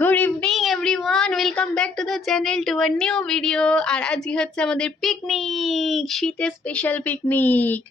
Good evening everyone, welcome back to the channel to a new video. আর আজকে হচ্ছে আমাদের পিকনিক, শীতের স্পেশাল পিকনিক।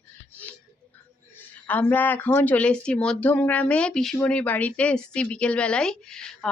আমরা এখন চলে এসেছি মধ্যম গ্রামে, পিসিমণির বাড়িতে এসেছি বিকেলবেলায়।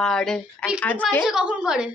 আর আজকে কখন করে?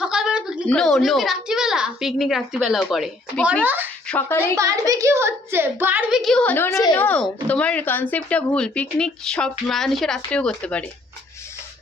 সকালবেলা পিকনিক নো নো রাত্রিবেলা পিকনিক রাত্রিবেলাও করে। পিকনিক সকালে বারবিকিউ হচ্ছে, বারবিকিউ নো হচ্ছে। নো নো, তোমার কনসেপ্টটা ভুল। পিকনিক সব মানুষের রাত্রেও করতে পারে।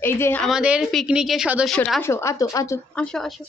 এই যে আমাদের পিকনিকের সদস্যরা, আসো আসো আসো আসো আসো।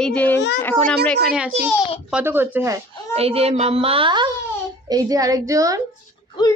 এই যে এখন আমরা এখানে আছি, কত করছে। হ্যাঁ, এই যে মাম্মা, এই যে আরেকজন,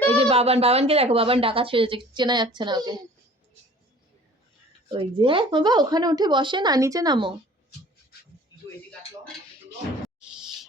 এই যে বাবানকে দেখো, বাবান ডাকাত সেজেছে, চেনা যাচ্ছে না ওকে। ওই যে বাবা ওখানে উঠে বসে না, নিচে নামো।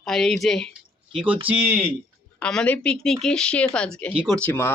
আর এই যে কি করছি? আমাদের পিকনিকের শেফ আজকে কি করছি মা?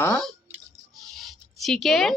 চিকেন।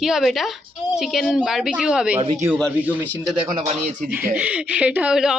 কি হবে এটা? চিকেন বারবিকিউ হবে। বারবিকিউ মেশিনটা দেখো না, বানিয়েছি চিকেন। এটা হলো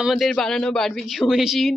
আমাদের বানানো বারবিকিউ মেশিন।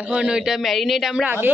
এখন ওইটা ম্যারিনেট আমরা আগে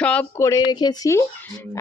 সব করে রেখেছি,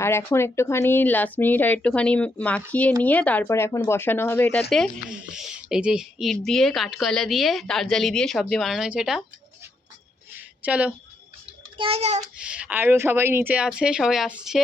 আর এখন একটুখানি লাস্ট মিনিট আর একটুখানি মাখিয়ে নিয়ে তারপর এখন বসানো হবে এটাতে। এই যে ইট দিয়ে, কাঠকয়লা দিয়ে, তারজালি দিয়ে সব দিয়ে বানানো হয়েছে এটা। চলো, আরও সবাই নিচে আছে, সবাই আসছে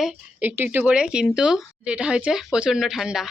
একটু একটু করে। কিন্তু যেটা হয়েছে প্রচণ্ড ঠান্ডা।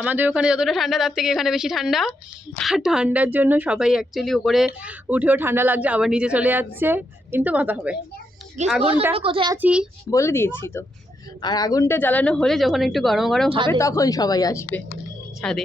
আমাদের ওখানে যতটা ঠান্ডা তার থেকে এখানে বেশি ঠান্ডা। আর ঠান্ডার জন্য সবাই অ্যাকচুয়ালি উপরে উঠেও ঠান্ডা লাগছে, আবার নিচে চলে যাচ্ছে। কিন্তু মাথা হবে, আগুনটা কোথায় আছি বলে দিয়েছি তো। আর আগুনটা জ্বালানো হলে যখন একটু গরম গরম হবে তখন সবাই আসবে ছাদে।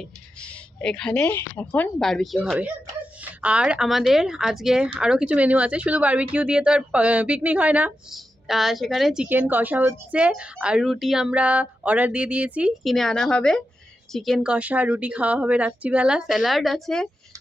এখানে এখন বারবিকিউ হবে। আর আমাদের আজকে আরও কিছু মেনু আছে, শুধু বারবিকিউ দিয়ে তো আর পিকনিক হয় না। সেখানে চিকেন কষা হচ্ছে, আর রুটি আমরা অর্ডার দিয়ে দিয়েছি, কিনে আনা হবে। চিকেন কষা, রুটি খাওয়া হবে রাত্রিবেলা, স্যালাড আছে,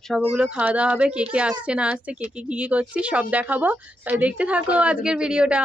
সবগুলো খাওয়া দাওয়া হবে। কে কে আসছে না আসছে, কে কে কী কী করছি সব দেখাবো। তাই দেখতে থাকো আজকের ভিডিওটা,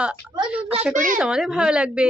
আশা করি তোমাদের ভালো লাগবে।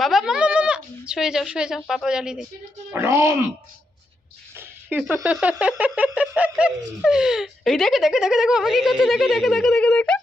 বাবা মামা মামা শুয়ে যাও, পাপা জ্বালিয়ে দে। এই দেখো দেখো দেখো দেখো বাবা কি করছে, দেখো দেখো দেখো দেখো দেখো।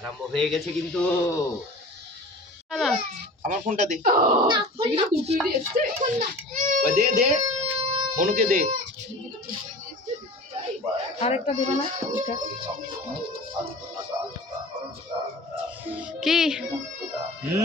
আরম্ভ হয়ে গেছে কিন্তু। আমার ফোনটা দে, দে দে মনুকে দে। আরেকটা দেবে না? কি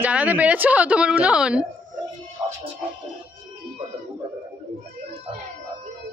জ্বালাতে পেরেছো তোমার উনুন?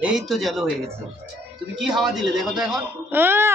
এই তো জ্বালো হয়ে গেছে। তুমি কি হাওয়া দিলে দেখো তো এখন।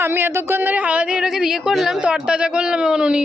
আমি এতক্ষণ ধরে হাওয়া দিয়ে এটাকে ইয়ে করলাম, তরতাজা করলাম। এখন উনি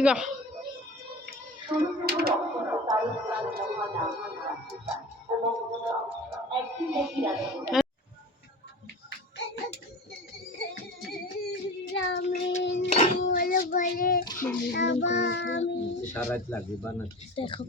সারাত লাগবে বানাতে। দেখো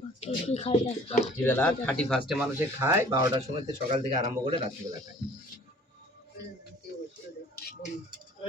কি খাই রাত্রিবেলা 31 মানুষে খায় 12টার সময়, সকাল থেকে আরম্ভ করে রাত্রিবেলা খায়।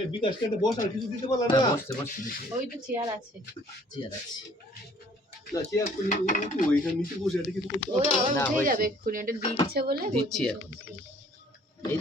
এই বিকাশ কেটে বস, আর কিছু দিতে পারলা না? বসতে ওই তো চেয়ার আছে। না চেয়ার কোনি ওইটা নিচে বসে এটা কিছু করতে পারছ না। হয়ে যাবে এক্ষুনি, এটা দিচ্ছে বলে দিচ্ছি এখন। এই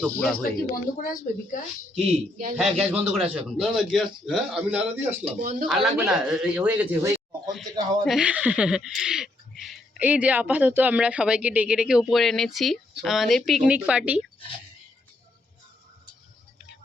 তো পুরা হয়ে গেছে। বন্ধ করে আসবে বিকাশ? কি? হ্যাঁ গ্যাস বন্ধ করে আসো এখন। না গ্যাস, হ্যাঁ আমি নাড়া দিয়ে আসলাম। আর লাগবে না, হয়ে গেছে কখন থেকে হাওয়া। এই যে আপাতত আমরা সবাইকে ডেকে ডেকে উপরে এনেছি আমাদের পিকনিক পার্টি।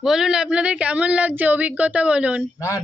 বলুন আপনাদের কেমন লাগছে, অভিজ্ঞতা বলুন।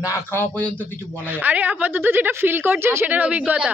না খাওয়া পর্যন্ত কিছু বলা যায় না। আরে আপাতত যেটা ফিল করছেন সেটার অভিজ্ঞতা।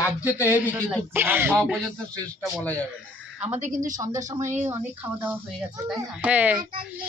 লাগছে তো হেভি, কিন্তু না খাওয়া পর্যন্ত শেষটা বলা যাবে না। আমাদের কিন্তু সন্ধ্যার সময় অনেক খাওয়া দাওয়া হয়ে গেছে, তাই না? হ্যাঁ,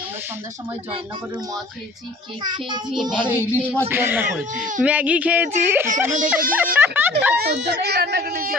আমরা সন্ধ্যার সময় জয়নগরের মদ খেয়েছি, কেক খেয়েছি, ঘরে ইলিশ মাছ রান্না করেছি। ম্যাগি খেয়েছি। ইলিশ মাছ রান্না করেছি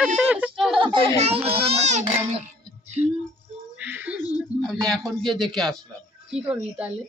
আমি এখন গিয়ে দেখে আসলাম। কি করবি তাহলে?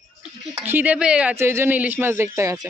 খিদে পেয়ে গেছে, ওই জন্য ইলিশ মাছ দেখতে গেছে।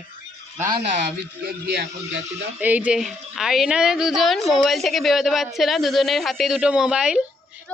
না আমি গিয়ে এখন গেছিলাম। এই যে আর এনাদের দুজন মোবাইল থেকে বেরোতে পারছে না, দুজনের হাতে দুটো মোবাইল।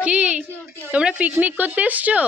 কি তোমরা পিকনিক করতে এসছো?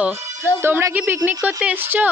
তোমরা কি পিকনিক করতে এসছো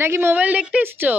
নাকি মোবাইল দেখতে এসছো?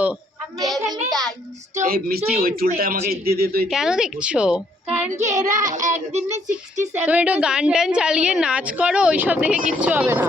এই মিষ্টি ওই টুলটা আমাকে দিয়ে দে তো। কেন দেখছো? কারণ কি এরা একদিনে 67 তুমি একটু গান টান চালিয়ে নাচ করো, ওইসব দেখে কিচ্ছু হবে না।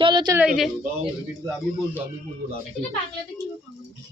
চলো চলো, এই যে আমি বলবো না।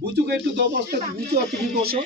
বুচুকে একটু দাও বসতে, বুচু আর তুমি বসো।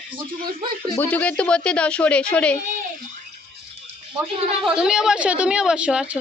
বুচুকে একটু বসতে দাও, সরে সরে। তুমিও বসো আছো।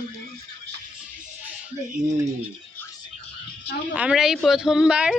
আমরা এই প্রথমবার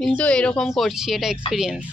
কিন্তু এরকম করছি, এটা এক্সপিরিয়েন্স।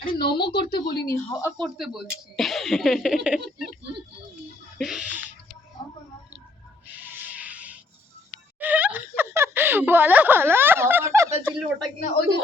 আরে নমো করতে বলিনি, হাওয়া করতে বলছি। বলো বলো। আমার কথা ছিল ওটা কি ওই যে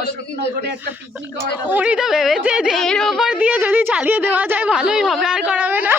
অশোকনগরে একটা পিকনিক হয় উনি তো ভেবেছে যে এর উপর দিয়ে যদি চালিয়ে দেওয়া যায় ভালোই হবে, আর করাবে না।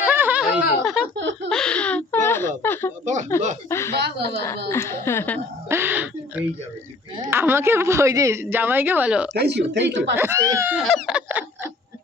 বাহ বাহ বাহ বাহ, বাহ বাহ বাহ এই যাবে। আমাকে ওই যে জামাইকে বলো। থ্যাংক ইউ থ্যাংক ইউ পাচ্ছে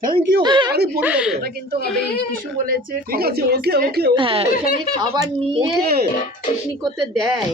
থ্যাংক ইউ। আরে পড়ে যাবে। ওটা কিন্তু হবে। কিছু বলেছে ঠিক আছে, ওকে ওকে হ্যাঁ। ওখানে খাবার নিয়ে ওকে। পিকনিক করতে দেয়।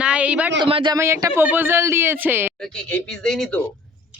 না, এইবার তোমার জামাই একটা প্রপোজাল দিয়েছে। কি এই পিস দেইনি তো?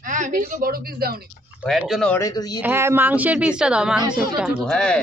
হ্যাঁ তুমি তো বড় পিস দাওনি। এর জন্য ওরে তো হ্যাঁ, মাংসের পিসটা দাও, মাংসেরটা। হ্যাঁ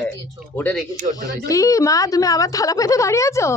ওটা রেখেছি ওর জন্য। কি মা, তুমি আবার থালা পেতে দাঁড়িয়ে আছো?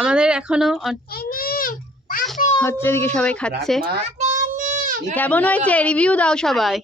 আমাদের এখনো হচ্ছে, এদিকে সবাই খাচ্ছে। কেমন হয়েছে রিভিউ দাও সবাই।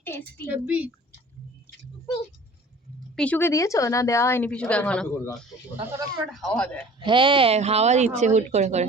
পিছুকে দিয়েছো না দেওয়া হয়নি? পিছুকে এখনো। হাওয়া দেয়। হ্যাঁ, হাওয়া দিচ্ছে হুট করে করে।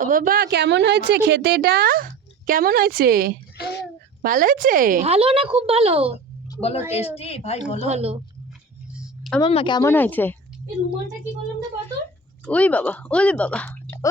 ও বাবা, কেমন হয়েছে খেতে এটা? কেমন হয়েছে? ভালো হয়েছে? ভালো না খুব ভালো? বলো টেস্টি ভাই বলো। ভালো। ও মাম্মা কেমন হয়েছে? ওই বাবা, ওই বাবা,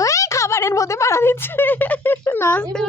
ওই খাবারের মধ্যে পাড়া দিচ্ছে। নাচতে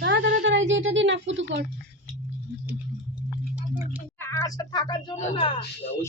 দাঁড়া, এই যে এটা দিয়ে নাক ফুটু কর।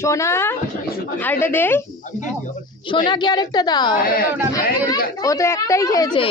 সোনা, আরেকটা দে। সোনাকে আরেকটা দাও। ও তো একটাই খেয়েছে।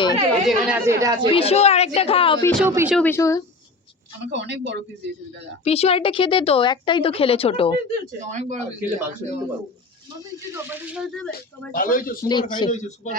যেখানে আছে এটা আছে। পিসু আরেকটা খাও। পিসু পিসু পিসু আমাকে অনেক বড় পিস দিয়েছিল দাদা। পিসু আরেকটা খেতে তো, একটাই তো খেলে ছোট। অনেক বড় পিস। খেলে মাংস দিতে পারবো। ভালো হয়েছে, সুপার ফাইন হয়েছে, সুপার।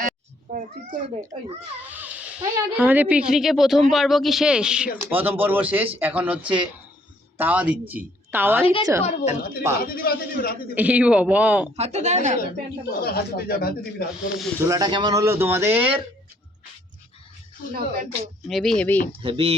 আমাদের পিকনিকে প্রথম পর্ব কি শেষ? প্রথম পর্ব শেষ, এখন হচ্ছে তাওয়া দিচ্ছি। তাওয়া দিচ্ছ? হাতে দিবি, হাতে দিবি, হাতে দিবি। এই বাবা, হাতে দেয় না। হাতে দিয়ে যাবে, হাতে দিবি, হাত গরম করে। চুলাটা কেমন হলো তোমাদের? Heavy heavy. হেভি।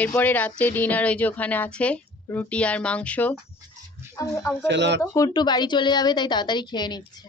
এরপরে রাত্রে ডিনার ওই যে ওখানে আছে, রুটি আর মাংস। স্যালাড। কুট্টু বাড়ি চলে যাবে, তাই তাড়াতাড়ি খেয়ে নিচ্ছে।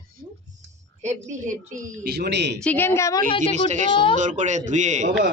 Heavy heavy. পিসমুনি, চিকেন কেমন এই হয়েছে জিনিসটাকে কুট্টু? সুন্দর করে ধুয়ে, বাবা,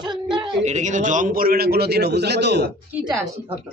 এটা কিন্তু জং পড়বে না কোনোদিনও, বুঝলে তো? কিটা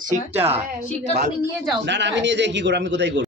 শিকটা। শিকটা তুমি নিয়ে যাও। না না, আমি নিয়ে যাই কি করব, আমি কোথায় করব?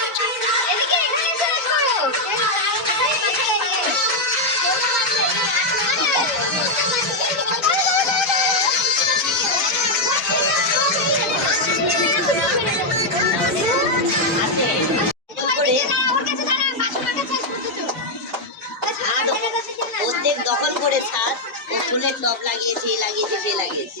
প্রত্যেক দখল করে ছাদ ও ফুলের টব লাগিয়েছে, লাগিয়েছে, সে লাগিয়েছে,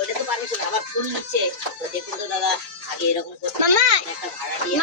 ওটা তো পারমিশন আবার ফুল নিচ্ছে। তো দেখুন তো দাদা, আগে এরকম করতে একটা ভাড়া দিয়ে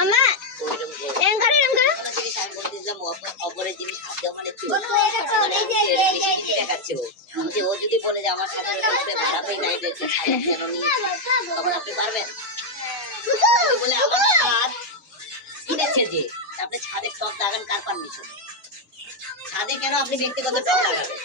অপরের জিনিস হাত দেওয়া মানে দেখাচ্ছে ও, যে ও যদি বলে যে আমার সাথে ভাড়া পেয়ে নাই কেন নিয়েছে, তখন আপনি পারবেন বলে আমার ছাদ কিনেছে যে আপনি ছাদের টব লাগান কার পারমিশন? ছাদে কেন আপনি ব্যক্তিগত টব লাগাবেন?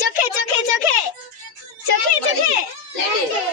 চোখে চোখে চোখে চোখে চোখে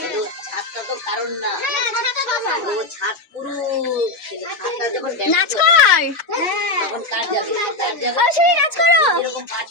কিন্তু ছাদটা তো কারণ না, ও ছাদ পুরো ছাদটা যখন নাচ করায় তখন কার যাবে, কার যাবে নাচ করো,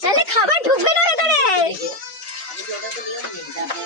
তাহলে খাবার ঢুকবে না ভেতরে। আমি তো ওটা তো নিয়ম নেই যাবে।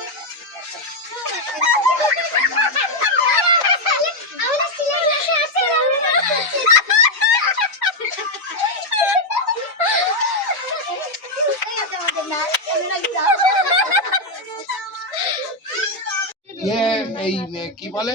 এই কি বলে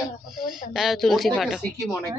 তুলসী পাতা। সিকিম অনেক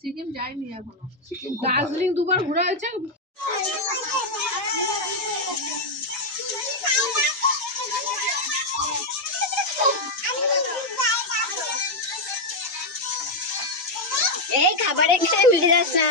সিকিম যাইনি এখনো। সিকিম খুব ভালো। দার্জিলিং দুবার ঘোরা হয়েছে। এই খাবারে খেয়ে মিলে যাস না।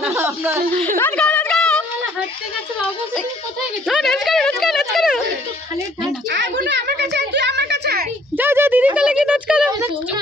আমরা let's go, let's go. হাঁটতে গেছে বাবু তুমি কোথায় গেছো No, let's go, let's go, let's go. খালে ঢাকছি আমার কাছে আয়, তুই আমার কাছে আয়। যা যা দিদি কালে কি নাচ করো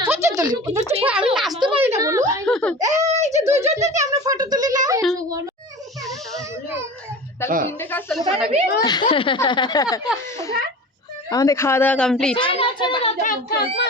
হচ্ছে তো, আমি নাচতে পারি না বলু। এই যে দুইজন থেকে আমরা ফটো তুলে নাও। তাহলে হ্যাঁ। তিনটে কাজ তাহলে পাঠাবি? আমাদের খাওয়া দাওয়া কমপ্লিট থাক মা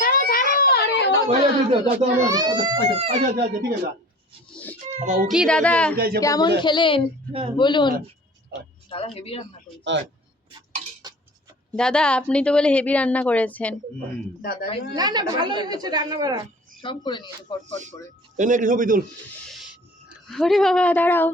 ছাড়ো আরে ও ওই যে দাদা আচ্ছা ঠিক আছে আবার উঠে কি দাদা উঠে এসে কেমন বলবে, খেলেন বলুন দাদা হেভি রান্না করে। হ্যাঁ। দাদা আপনি তো বলে হেভি রান্না করেছেন দাদা না না ভালোই হয়েছে রান্না বাড়া। সব করে নিয়েছে ফটফট করে। এনে কি ছবি তুল ওরে বাবা দাঁড়াও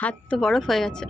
হাত তো বরফ হয়ে গেছে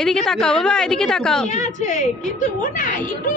এদিকে তাকাও বাবা এদিকে তাকাও আছে কিন্তু ও না একটু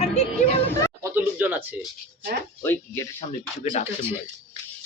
আর কি বলতো? কত লোকজন আছে হ্যাঁ? ওই গেটের সামনে পিছুকে ডাকছে মনে হয়।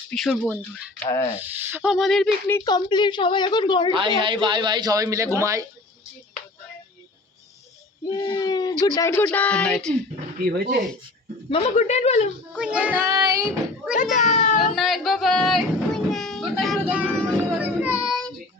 পিসুর বন্ধু হ্যাঁ আমাদের পিকনিক কমপ্লিট সবাই এখন ঘরে হাই হাই বাই বাই সবাই মিলে ঘুমাই গুড নাইট গুড নাইট কি হয়েছে মামা গুড নাইট বলো good night good night bye bye. Good night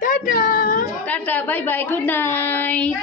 tata tata bye bye good night